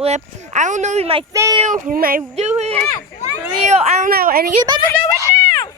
flip. I don't know, he might fail, he might do it. For real, I don't know. And he's about to do it now!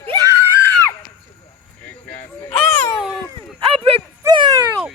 Yeah! Oh! Epic fail!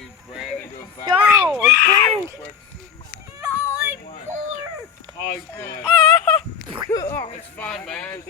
Don't! It's fun, man.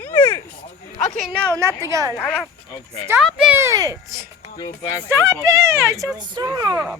Okay, no, not the gun. Okay. Stop it! Stop it! I said stop!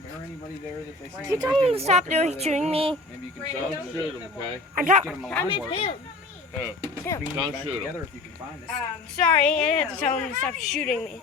Keep telling him to stop shooting me. Don't shoot him, okay? I'm not. him I alive meant working. him. Oh, Him. don't shoot him. If you can find us. Sorry, I had to tell him to stop shooting me.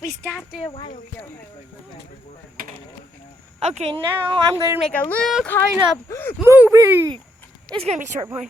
We stopped it a while ago. Okay, now I'm going to make a little kind of movie. It's going to be a short one.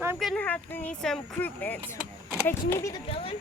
I'm going to have to need some recruitment. Hey, can you be the villain?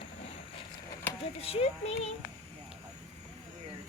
You get to shoot me.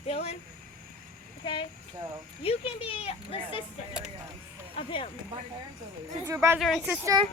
Villain? Okay? You can be the sister of him. Since your brother and sister?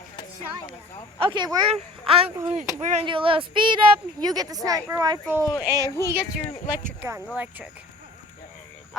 Okay, we're gonna do a little speed up. You get the sniper rifle, and he gets your electric gun.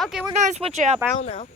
Okay, we're gonna switch it up. I don't know.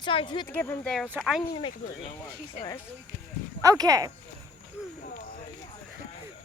Sorry, you have to give him there. So I need to make a movie. Okay.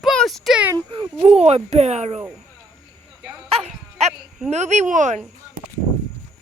Boston War Battle. Movie 1.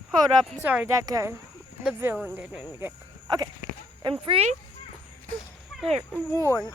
Hold up. Sorry, that guy. The villain didn't get. Okay. And 3. There. 1.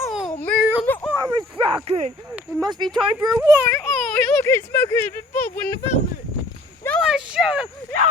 Oh man, the arm is broken. It must be time for a war. Oh, look, his smoke has been full in the building. No, I shoot. No!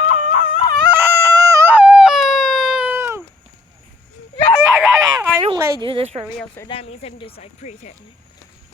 I don't want to do this for real, so that means I'm just like pretending.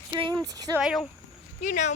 Streams, so I don't,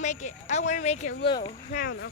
make it. I want to make it low. I don't know.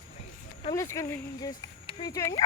I'm just gonna just pretend.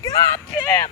Got him!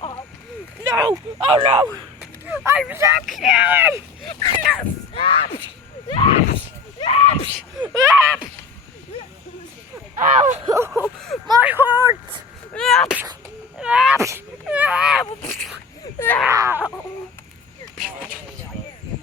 Oh, no! Oh no! I was out killing! Oh, my heart!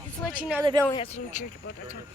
Just to let you know, the villain has to church about that time.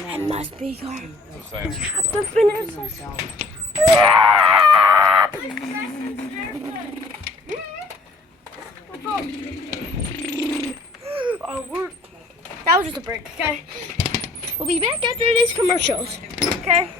It must be gone. I have to finish this. Oh, that was just a break, okay? We'll be back after these commercials, okay?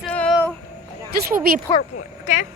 So, this will be part 1, okay?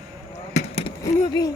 Movie,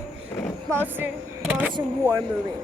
Monster War movie.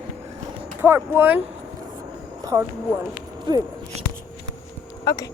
Part 1, finished. Okay,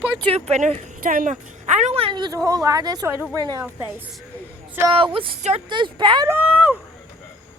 part 2, finished. Time out. I don't want to use a whole lot of this so I don't run out of space. So, let's start this battle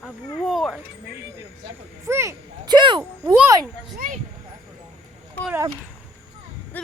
of war. 3, 2, 1. Hold on. The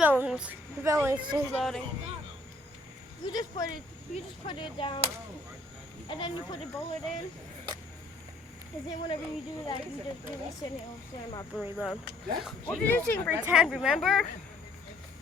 villain is still loading. You just put it down, and then you put a bullet in. And then whenever you do that, you just release it and it'll stand up and reload. We're using pretend, remember?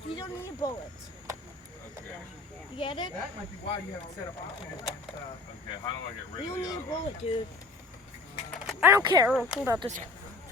You don't need a bullet. Okay. You get it? That might be why you have it set up on the Okay, how do I get rid You of don't need a the bullet, dude. I don't care about this.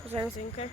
Okay?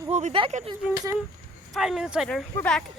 We'll be back after this being said. 5 minutes later, we're back.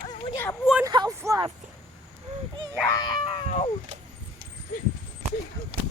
I only have 1 health left. Yeah!